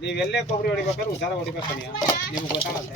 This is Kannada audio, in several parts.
ನೀವೆಲ್ಲೇ ಕೊಬ್ಬರಿ ಹೊಡಿಬೇಕಾದ್ರೆ ಹುಷಾರ ಹೊಡಿಬೇಕು ನಿಮ್ಗೆ ಗೊತ್ತಾಗತ್ತೆ.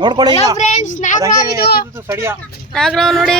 ನೋಡ್ಕೊಳ್ಳಿ ನೋಡಿ.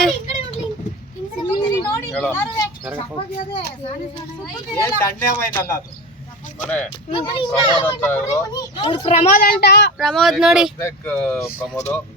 ಪ್ರಮೋದ್ ಅಂತ ಪ್ರಮೋದ್ ನೋಡಿ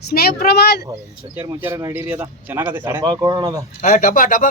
ಸ್ನೇಕ್ ಪ್ರಮೋದ್ ಮುಂಚೆ ನಡೀರಿ ಅದ ಚೆನ್ನಾಗದೆ ಡಬ್ಬ ಡಬ್ಬ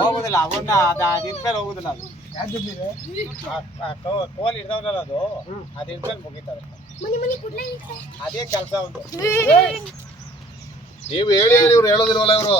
ಹೋಗುದಿಲ್ಲ ಅವನ್ನ ಅದಿನ್ಮೇಲೆ ಹೋಗುದಿಲ್ಲ ಅದು ಕೋಲ್ ಹಿಡ್ದವಲ್ಲ ಅದು ಅದಿನ್ಮೇಲೆ ಮುಗಿತಾರೆ ಅದೇ ಕೆಲಸ ಉಂಟು. ನೀವು ಹೇಳಿ ಇವ್ರು ಹೇಳೋದಿಲ್ವಲ್ಲ ಇವರು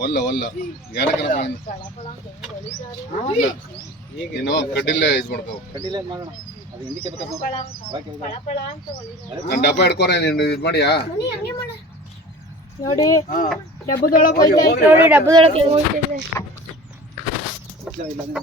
ಒಲ್ಲ ಒಲ್ಲ ನೀನು ಕಡ್ಡಿಲ್ಲೇ ಇದು ಮಾಡ್ಕೋ ನಾನು ಡಬ್ಬ ಹಿಡ್ಕೋರೆ ನೀನು ಇದು ಮಾಡಿಯಾ ನೋಡಿ ಡಬ್ಬದೊಳಗೆ ಹೋಯ್ತಾ ನೋಡಿ ಡಬ್ಬದೊಳಗೆ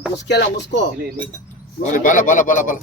ಮುಸ್ಕೆಲ್ಲ ಮುಸ್ಕೋ ನೋಡಿ ಬಾಲ ಬಾಲ ಬಾಲ ಬಾಲ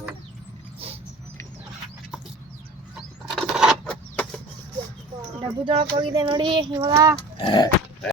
ಡಬ್ಬದೊಳಗೆ ಹೋಗಿದೆ ನೋಡಿ ಇವಾಗ